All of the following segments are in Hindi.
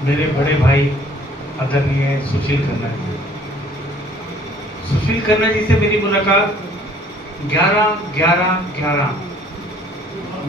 मेरे बड़े भाई आदरणीय सुशील खन्ना जी। सुशील खन्ना जी से मेरी मुलाकात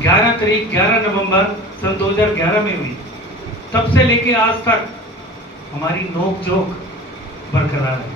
11 तारीख 11 नवंबर सन 2011 में हुई। तब से लेके आज तक हमारी नोक झोंक बरकरार है।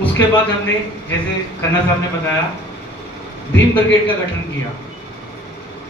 उसके बाद हमने, जैसे खन्ना साहब ने बताया, भीम ब्रिगेड का गठन किया।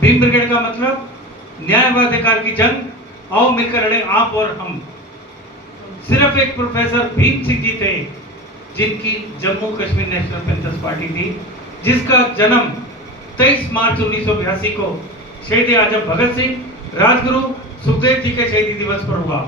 भीम ब्रिगेड का मतलब न्याय व अधिकार की जंग, आओ मिलकर लड़े आप और हम। सिर्फ एक प्रोफेसर भीम सिंह जी थे जिनकी Jammu Kashmir national panthers party थी, जिसका जन्म 23 मार्च 1982 को शहीद आजम भगत सिंह, राजगुरु सुखदेव जी के शहीदी दिवस पर हुआ।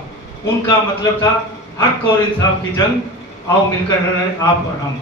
उनका मतलब था हक और इंसाफ की जंग, आओ मिलकर लड़े आप और हम।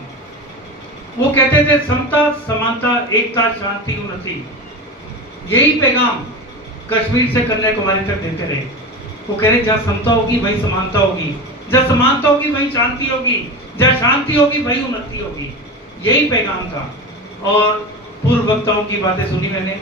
वो कहते थे समता, समानता, एकता, शांति, उन्नति। यही पैगाम कश्मीर से कन्याकुमारी तक देते रहे। वो कह रहे जहाँ समता होगी वहीं समानता होगी, जहाँ समानता होगी वहीं शांति होगी, जहाँ शांति होगी वहीं उन्नति होगी। यही पैगाम था। और पूर्व वक्ताओं की बातें सुनी मैंने,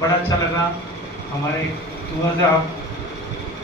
बड़ा अच्छा लगा। हमारे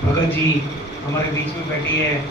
भगत जी हमारे बीच में बैठी है,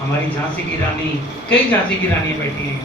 हमारी झांसी की रानी, कई झांसी की रानियां बैठी हैं,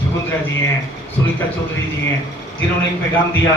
शकुंतला जी हैं, सुनीता चौधरी जी हैं, जिन्होंने एक पैगाम दिया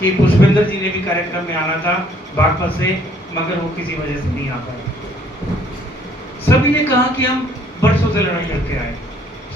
कि पुष्पेंद्र जी ने भी कार्यक्रम में आना था बागपत से, मगर वो किसी वजह से नहीं आ पाए। सभी ने कहा कि हम बरसों से लड़ाई लड़ते आए।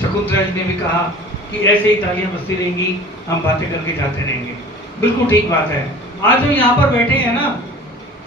शकुंतला जी ने भी कहा कि ऐसे ही तालियां बजती रहेंगी, हम बातें करके जाते रहेंगे। बिल्कुल ठीक बात है। आज हम यहाँ पर बैठे हैं ना,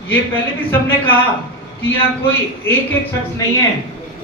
ये पहले भी सबने कहा कि यहाँ कोई एक एक शख्स नहीं है,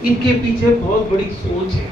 इनके पीछे बहुत बड़ी सोच है।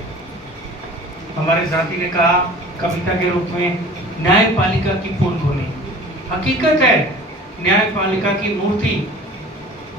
हमारे साथी ने कहा कविता के रूप में, न्यायपालिका की पुन होनी। हकीकत है, न्यायपालिका की मूर्ति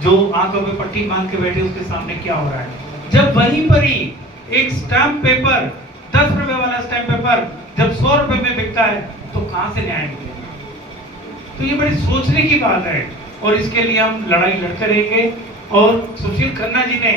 जो आंखों पे पट्टी बांध के बैठे, उसके सामने क्या हो रहा है। जब वहीं पर ही एक स्टैम्प पेपर, 10 रुपए वाला स्टैम्प पेपर जब 100 रुपए में बिकता है, तो कहां से न्याय मिलेगा। तो ये बड़ी सोचने की बात है, और इसके लिए हम लड़ाई लड़ते रहेंगे। और सुशील खन्ना जी ने,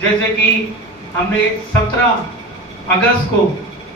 जैसे कि हमने 17 अगस्त को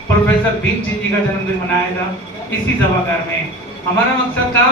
प्रोफेसर भीम सिंह जी का जन्मदिन मनाया था इसी सभागार में। हमारा मकसद था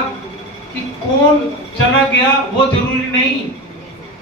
कि कौन चला गया वो जरूरी नहीं,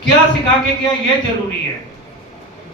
क्या सिखा के गया ये जरूरी है।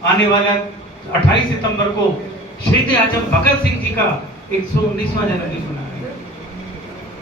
आने वाला 28 सितंबर को शहीद आजम भगत सिंह जी का 119वां जन्मदिन मनाया है।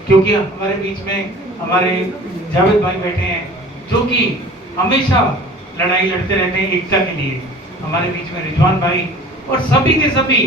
क्योंकि हमारे बीच में हमारे जावेद भाई बैठे हैं, जो कि हमेशा लड़ाई लड़ते रहते हैं एकता के लिए। हमारे बीच में रिजवान भाई, और सभी के सभी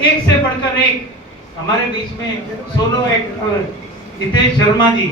एक से बढ़कर एक। हमारे बीच में सोलो एक्टर हितेश शर्मा जी,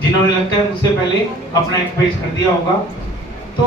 जिन्होंने लगता है मुझसे पहले अपना एक पेश कर दिया होगा। तो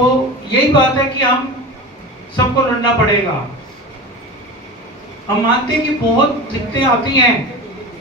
यही बात है कि हम सबको लड़ना पड़ेगा। हम मानते हैं कि बहुत दिक्कतें आती हैं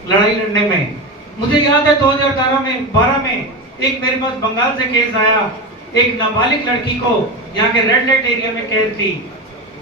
लड़ाई लड़ने में। मुझे याद है 2012 में एक मेरे पास बंगाल से केस आया, एक नाबालिग लड़की को यहाँ के रेड लाइट एरिया में कैद थी।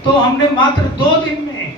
तो हमने मात्र 2 दिन में,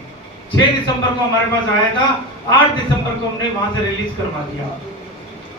6 दिसंबर को हमारे पास आया था, 8 दिसंबर को हमने वहां से रिलीज करवा दिया।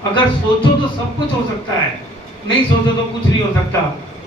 अगर सोचो तो सब कुछ हो सकता है, नहीं सोचो तो कुछ नहीं हो सकता।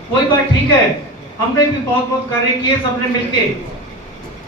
वही बात ठीक है, हमने भी बहुत बहुत कार्य किए सबने मिलके,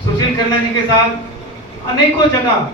सुशील खन्ना जी के साथ अनेकों जगह,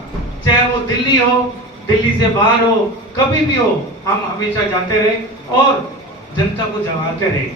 चाहे वो दिल्ली हो, दिल्ली से बाहर हो, कभी भी हो, हम हमेशा जाते रहे और जनता को जगाते रहे।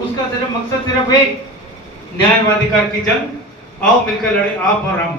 उसका सिर्फ मकसद सिर्फ एक, न्याय व अधिकार की जंग, आओ मिलकर लड़े आप और हम।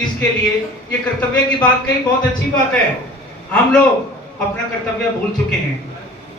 इसके लिए ये कर्तव्य की बात कही, बहुत अच्छी बात है। हम लोग अपना कर्तव्य भूल चुके हैं।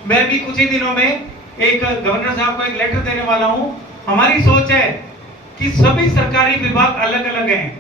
मैं भी कुछ ही दिनों में एक गवर्नर साहब को एक लेटर देने वाला हूं। हमारी सोच है कि सभी सरकारी विभाग अलग अलग हैं।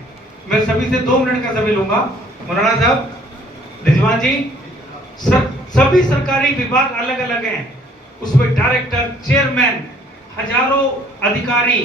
मैं सभी से 2 मिनट का समय लूंगा। मुराना साहब, रिजवान जी, सभी सरकारी विभाग अलग अलग हैं। उसमें डायरेक्टर, चेयरमैन, हजारों अधिकारी,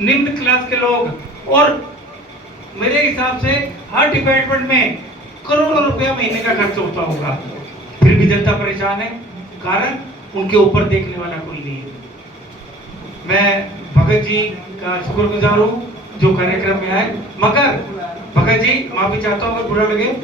निम्न क्लास के लोग, और मेरे हिसाब से हर डिपार्टमेंट में करोड़ों रुपया महीने का खर्च होता होगा। फिर भी जनता परेशान है, कारण उनके ऊपर देखने वाला कोई नहीं है। मैं भगत जी का शुक्रगुजार हूँ जो कार्यक्रम में आए, मगर भगत जी माफी चाहता हूँ अगर बुरा लगे।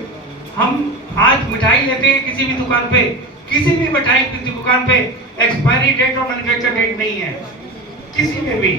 हम आज मिठाई लेते हैं किसी भी दुकान पे, किसी भी मिठाई की दुकान पे एक्सपायरी डेट और मैन्युफैक्चर डेट नहीं है, किसी में भी।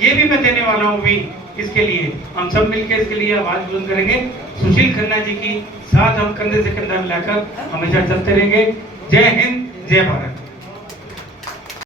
ये भी मैं देने वाला हूँ भी। इसके लिए हम सब मिलकर इसके लिए आवाज बुलंद करेंगे। सुशील खन्ना जी की साथ हम कंधे से कंधा मिलाकर हमेशा चलते रहेंगे। जय हिंद, जय भारत।